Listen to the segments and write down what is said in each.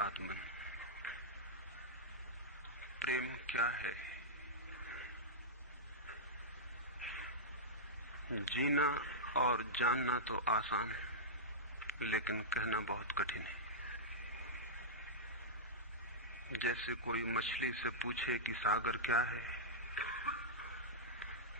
आत्मन। प्रेम क्या है? जीना और जानना तो आसान है, लेकिन कहना बहुत कठिन है। जैसे कोई मछली से पूछे कि सागर क्या है,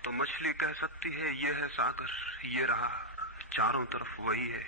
तो मछली कह सकती है यह है सागर, ये रहा, चारों तरफ वही है।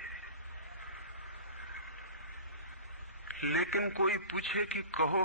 लेकिन कोई पूछे कि कहो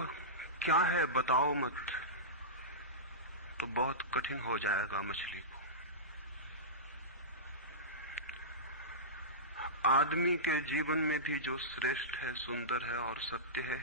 क्या है, बताओ मत, तो बहुत कठिन हो जाएगा मछली को। आदमी के जीवन में भी जो श्रेष्ठ है, सुंदर है और सत्य है,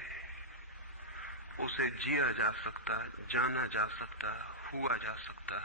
उसे जिया जा सकता, जाना जा सकता, हुआ जा सकता,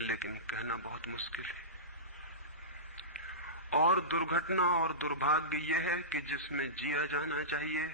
लेकिन कहना बहुत मुश्किल है। और दुर्घटना और दुर्भाग्य यह है कि जिसमें जिया जाना चाहिए,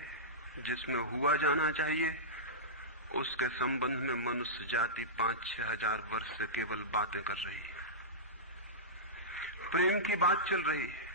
जिसमें हुआ जाना चाहिए, उसके संबंध में मनुष्य जाति 5-6 हजार वर्ष से केवल बातें कर रही है। प्रेम की बात चल रही है,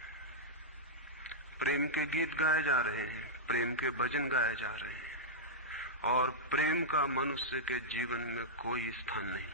प्रेम के गीत गाए जा रहे हैं, प्रेम के भजन गाए जा रहे हैं, और प्रेम का मनुष्य के जीवन में कोई स्थान नहीं है।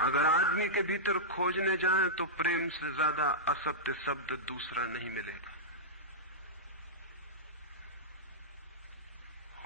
अगर आदमी के भीतर खोजने जाएं तो प्रेम से ज्यादा असत्य शब्द दूसरा नहीं मिलेगा।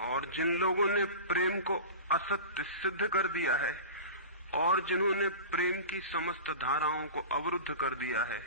और जिन लोगों ने प्रेम को असत्य सिद्ध कर दिया है और जिन्होंने प्रेम की समस्त धाराओं को अवरुद्ध कर दिया है,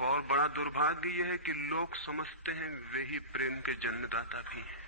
और बड़ा दुर्भाग्य यह है कि लोग समझते हैं वे ही प्रेम के जन्मदाता भी हैं।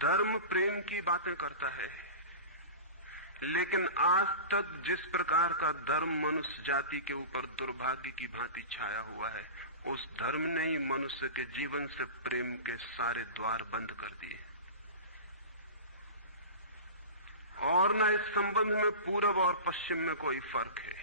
धर्म प्रेम की बातें करता है, लेकिन आज तक जिस प्रकार का धर्म मनुष्य जाति के ऊपर दुर्भाग्य की भांति छाया हुआ है, उस धर्म ने ही मनुष्य के जीवन से प्रेम के सारे द्वार बंद कर दिए। और न इस संबंध में पूरब और पश्चिम में कोई फर्क है,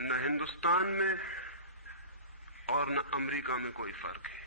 न हिंदुस्तान में और न अमेरिका में कोई फर्क है।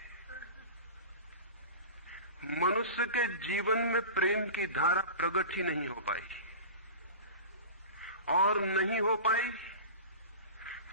मनुष्य के जीवन में प्रेम की धारा प्रकट ही नहीं हो पाई, और नहीं हो पाई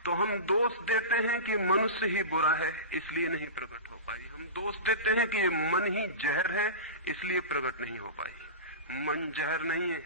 तो हम दोष देते हैं कि मनुष्य ही बुरा है, इसलिए नहीं प्रकट हो पाई। हम दोष देते हैं कि ये मन ही जहर है, इसलिए प्रकट नहीं हो पाई। मन जहर नहीं है,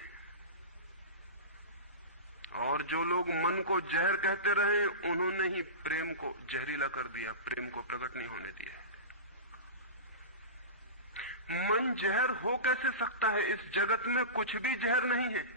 और जो लोग मन को जहर कहते रहे, उन्होंने ही प्रेम को जहरीला कर दिया, प्रेम को प्रकट नहीं होने दिया। मन जहर हो कैसे सकता है? इस जगत में कुछ भी जहर नहीं है।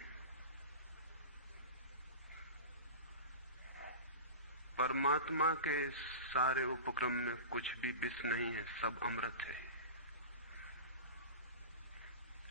परमात्मा के सारे उपक्रम में कुछ भी विष नहीं है, सब अमृत है।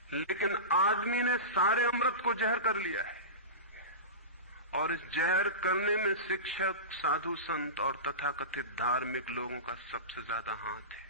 लेकिन आदमी ने सारे अमृत को जहर कर लिया है, और इस जहर करने में शिक्षक, साधु संत और तथाकथित धार्मिक लोगों का सबसे ज्यादा हाथ है।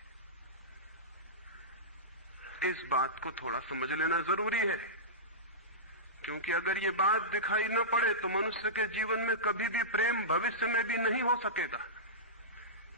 इस बात को थोड़ा समझ लेना जरूरी है, क्योंकि अगर ये बात दिखाई न पड़े तो मनुष्य के जीवन में कभी भी प्रेम भविष्य में भी नहीं हो सकेगा।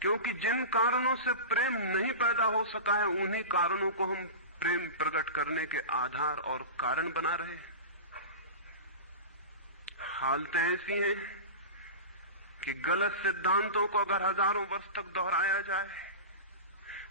क्योंकि जिन कारणों से प्रेम नहीं पैदा हो सका है, उन्हीं कारणों को हम प्रेम प्रकट करने के आधार और कारण बना रहे हैं। हालतें ऐसी हैं कि गलत सिद्धांतों को अगर हजारों वर्ष तक दोहराया जाए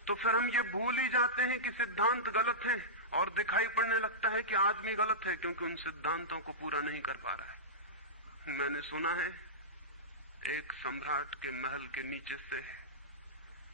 तो फिर हम ये भूल ही जाते हैं कि सिद्धांत गलत हैं, और दिखाई पड़ने लगता है कि आदमी गलत है, क्योंकि उन सिद्धांतों को पूरा नहीं कर पा रहा है। मैंने सुना है एक सम्राट के महल के नीचे से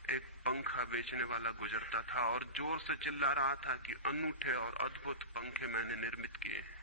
एक पंखा बेचने वाला गुजरता था और जोर से चिल्ला रहा था कि अनूठे और अद्भुत पंखे मैंने निर्मित किए हैं।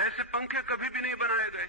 ऐसे पंखे कभी भी नहीं बनाए गए,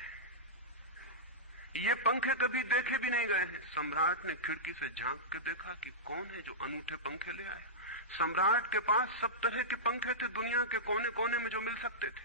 ये पंखे कभी देखे भी नहीं गए हैं। सम्राट ने खिड़की से झांक के देखा कि कौन है जो अनूठे पंखे ले आया। सम्राट के पास सब तरह के पंखे थे, दुनिया के कोने कोने में जो मिल सकते थे।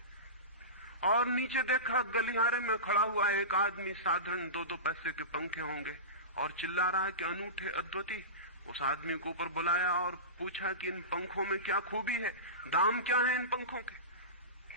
और नीचे देखा, गलियारे में खड़ा हुआ एक आदमी, साधारण 2-2 पैसे के पंखे होंगे, और चिल्ला रहा है कि अनूठे, अद्वितीय। उस आदमी को ऊपर बुलाया और पूछा कि इन पंखों में क्या खूबी है, दाम क्या है इन पंखों के।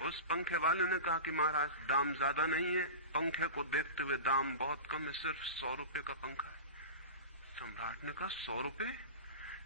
उस पंखे वाले ने कहा कि महाराज, दाम ज्यादा नहीं है, पंखे को देखते हुए दाम बहुत कम है, सिर्फ 100 रुपए का पंखा है। सम्राट ने कहा 100 रुपए?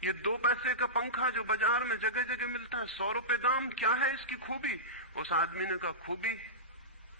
ये 2 पैसे का पंखा जो बाजार में जगह जगह मिलता है, 100 रुपए दाम, क्या है इसकी खूबी? उस आदमी ने कहा खूबी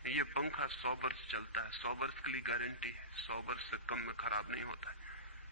ये पंखा 100 वर्ष चलता है, 100 वर्ष के लिए गारंटी है, 100 वर्ष से कम में खराब नहीं होता है।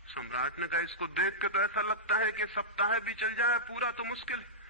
सम्राट ने कहा इसको देख के तो ऐसा लगता है कि सप्ताह भी चल जाए, पूरा तो मुश्किल है।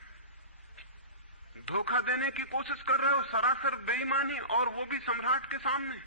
धोखा देने की कोशिश कर रहे हो, सरासर बेईमानी, और वो भी सम्राट के सामने।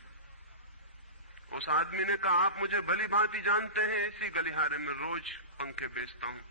उस आदमी ने कहा आप मुझे भली भांति जानते हैं, इसी गलिहारे में रोज पंखे बेचता हूं,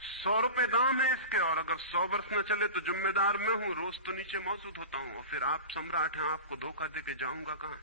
100 रुपए दाम है इसके, और अगर 100 वर्ष न चले तो जिम्मेदार मैं हूं, रोज तो नीचे मौजूद होता हूं, और फिर आप सम्राट हैं, आपको धोखा देके जाऊंगा कहां।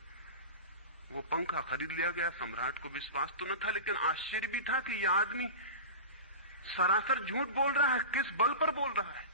वो पंखा खरीद लिया गया। सम्राट को विश्वास तो न था, लेकिन आश्चर्य भी था कि यह आदमी सरासर झूठ बोल रहा है, किस बल पर बोल रहा है।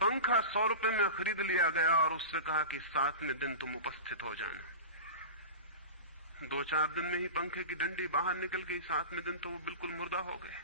पंखा 100 रुपए में खरीद लिया गया और उससे कहा कि 7वें दिन तुम उपस्थित हो जाना। 2-4 दिन में ही पंखे की डंडी बाहर निकल गई, 7वें दिन तो वो बिल्कुल मुर्दा हो गए।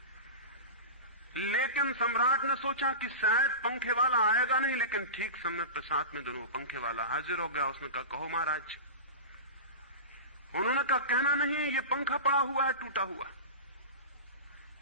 लेकिन सम्राट ने सोचा कि शायद पंखे वाला आएगा नहीं, लेकिन ठीक समय पर 7वें दिन वो पंखे वाला हाजिर हो गया। उसने कहा कहो महाराज। उन्होंने कहा कहना नहीं, ये पंखा पड़ा हुआ है टूटा हुआ,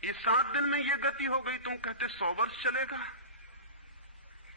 ये 7 दिन में ये गति हो गई, तुम कहते 100 वर्ष चलेगा।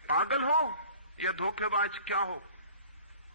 पागल हो या धोखेबाज क्या हो।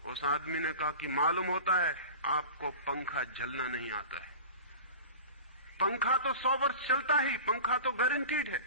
उस आदमी ने कहा कि मालूम होता है आपको पंखा जलना नहीं आता है। पंखा तो 100 वर्ष चलता ही, पंखा तो गारंटीड है,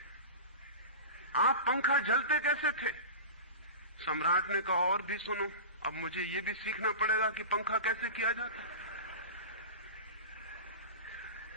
आप पंखा जलते कैसे थे। सम्राट ने कहा और भी सुनो, अब मुझे ये भी सीखना पड़ेगा कि पंखा कैसे किया जाता है।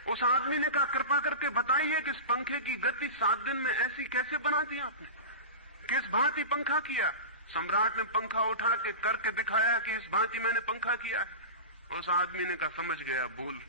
उस आदमी ने कहा कृपा करके बताइए कि इस पंखे की गति 7 दिन में ऐसी कैसे बना दी आपने, किस भांति पंखा किया। सम्राट ने पंखा उठा के करके दिखाया कि इस भांति मैंने पंखा किया है। उस आदमी ने कहा समझ गया, भूल,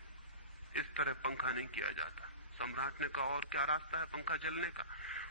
इस तरह पंखा नहीं किया जाता। सम्राट ने कहा और क्या रास्ता है पंखा जलने का।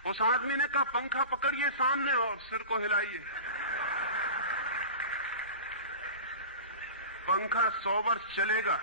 उस आदमी ने कहा पंखा पकड़िए सामने और सिर को हिलाइए। पंखा 100 वर्ष चलेगा,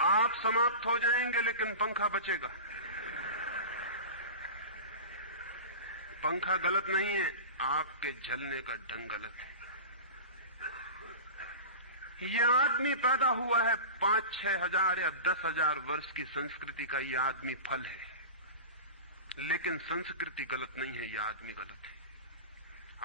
आप समाप्त हो जाएंगे लेकिन पंखा बचेगा। पंखा गलत नहीं है, आपके जलने का ढंग गलत है। यह आदमी पैदा हुआ है 5-6 हजार या 10,000 वर्ष की संस्कृति का, यह आदमी फल है, लेकिन संस्कृति गलत नहीं है, यह आदमी गलत है।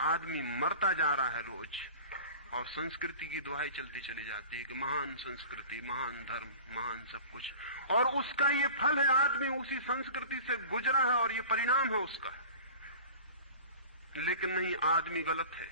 आदमी मरता जा रहा है रोज, और संस्कृति की दुहाई चलती चली जाती है कि महान संस्कृति, महान धर्म, महान सब कुछ, और उसका ये फल है। आदमी उसी संस्कृति से गुजरा है और ये परिणाम है उसका। लेकिन नहीं, आदमी गलत है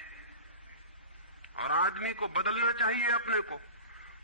और आदमी को बदलना चाहिए अपने को।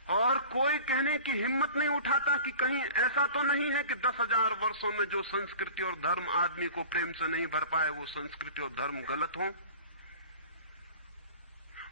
और कोई कहने की हिम्मत नहीं उठाता कि कहीं ऐसा तो नहीं है कि 10,000 वर्षों में जो संस्कृति और धर्म आदमी को प्रेम से नहीं भर पाए, वो संस्कृति और धर्म गलत हो।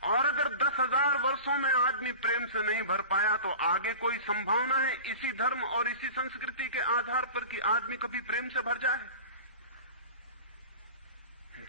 और अगर 10,000 वर्षों में आदमी प्रेम से नहीं भर पाया, तो आगे कोई संभावना है इसी धर्म और इसी संस्कृति के आधार पर कि आदमी कभी प्रेम से भर जाए।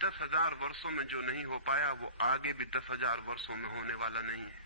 10,000 वर्षों में जो नहीं हो पाया, वो आगे भी 10,000 वर्षों में होने वाला नहीं है,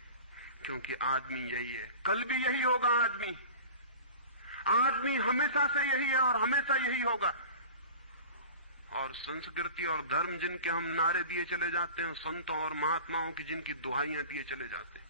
क्योंकि आदमी यही है, कल भी यही होगा। आदमी हमेशा से यही है और हमेशा यही होगा। और संस्कृति और धर्म जिनके हम नारे दिए चले जाते हैं, संतों और महात्माओं की जिनकी दुहाइयां दिए चले जाते हैं,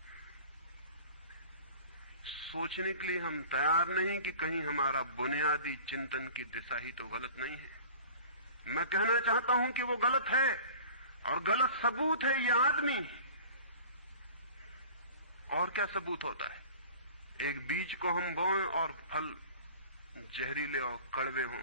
सोचने के लिए हम तैयार नहीं कि कहीं हमारा बुनियादी चिंतन की दिशा ही तो गलत नहीं है। मैं कहना चाहता हूं कि वो गलत है, और गलत सबूत है ये आदमी। और क्या सबूत होता है? एक बीज को हम बोएं और फल जहरीले और कड़वे हों,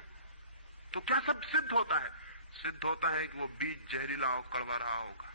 तो क्या सब सिद्ध होता है? सिद्ध होता है कि वो बीज जहरीला और कड़वा रहा होगा।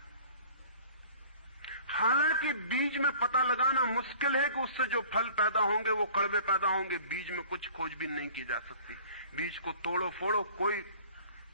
हालांकि बीज में पता लगाना मुश्किल है कि उससे जो फल पैदा होंगे वो कड़वे पैदा होंगे। बीज में कुछ खोजबीन नहीं की जा सकती। बीज को तोड़ो फोड़ो, कोई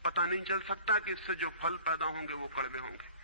पता नहीं चल सकता कि इससे जो फल पैदा होंगे वो कड़वे होंगे।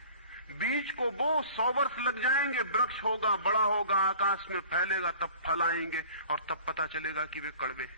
बीज को वो 100 वर्ष लग जाएंगे, वृक्ष होगा, बड़ा होगा, आकाश में फैलेगा, तब फल आएंगे और तब पता चलेगा कि वे कड़वे।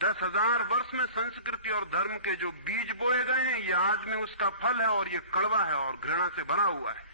10,000 वर्ष में संस्कृति और धर्म के जो बीज बोए गए हैं, ये आदमी उसका फल है और ये कड़वा है और घृणा से भरा हुआ है।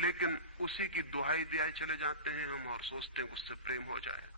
लेकिन उसी की दुहाई दिए चले जाते हैं हम और सोचते हैं उससे प्रेम हो जाएगा।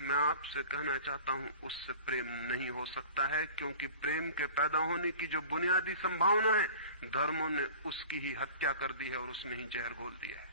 मैं आपसे कहना चाहता हूं उससे प्रेम नहीं हो सकता है, क्योंकि प्रेम के पैदा होने की जो बुनियादी संभावना है, धर्मों ने उसकी ही हत्या कर दी है और उसमें ही जहर घोल दिया है।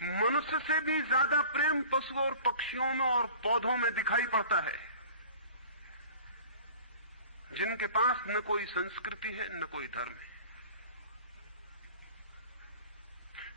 मनुष्य से भी ज्यादा प्रेम पशुओं और पक्षियों में और पौधों में दिखाई पड़ता है, जिनके पास न कोई संस्कृति है न कोई धर्म है।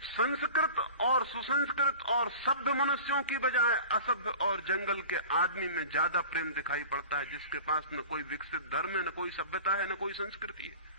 संस्कृत और सुसंस्कृत और सभ्य मनुष्यों की बजाय असभ्य और जंगल के आदमी में ज्यादा प्रेम दिखाई पड़ता है, जिसके पास न कोई विकसित धर्म है, न कोई सभ्यता है, न कोई संस्कृति है।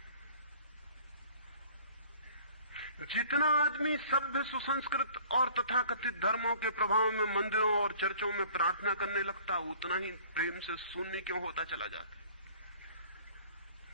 जितना आदमी सभ्य, सुसंस्कृत और तथाकथित धर्मों के प्रभाव में मंदिरों और चर्चों में प्रार्थना करने लगता, उतना ही प्रेम से शून्य क्यों होता चला जाता।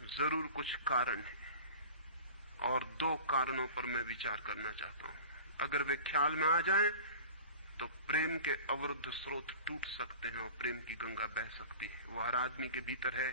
जरूर कुछ कारण है, और दो कारणों पर मैं विचार करना चाहता हूं। अगर वे ख्याल में आ जाएं तो प्रेम के अवरुद्ध स्रोत टूट सकते हैं और प्रेम की गंगा बह सकती है। वो हर आदमी के भीतर है,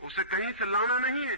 उसे कहीं से लाना नहीं है।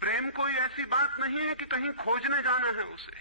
प्रेम कोई ऐसी बात नहीं है कि कहीं खोजने जाना है उसे,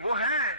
वो है,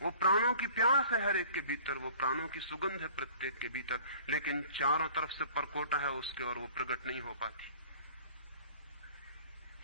वो प्राणों की प्यास है हर एक के भीतर, वो प्राणों की सुगंध है प्रत्येक के भीतर, लेकिन चारों तरफ से परकोटा है उसके और वो प्रकट नहीं हो पाती।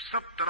सब तरफ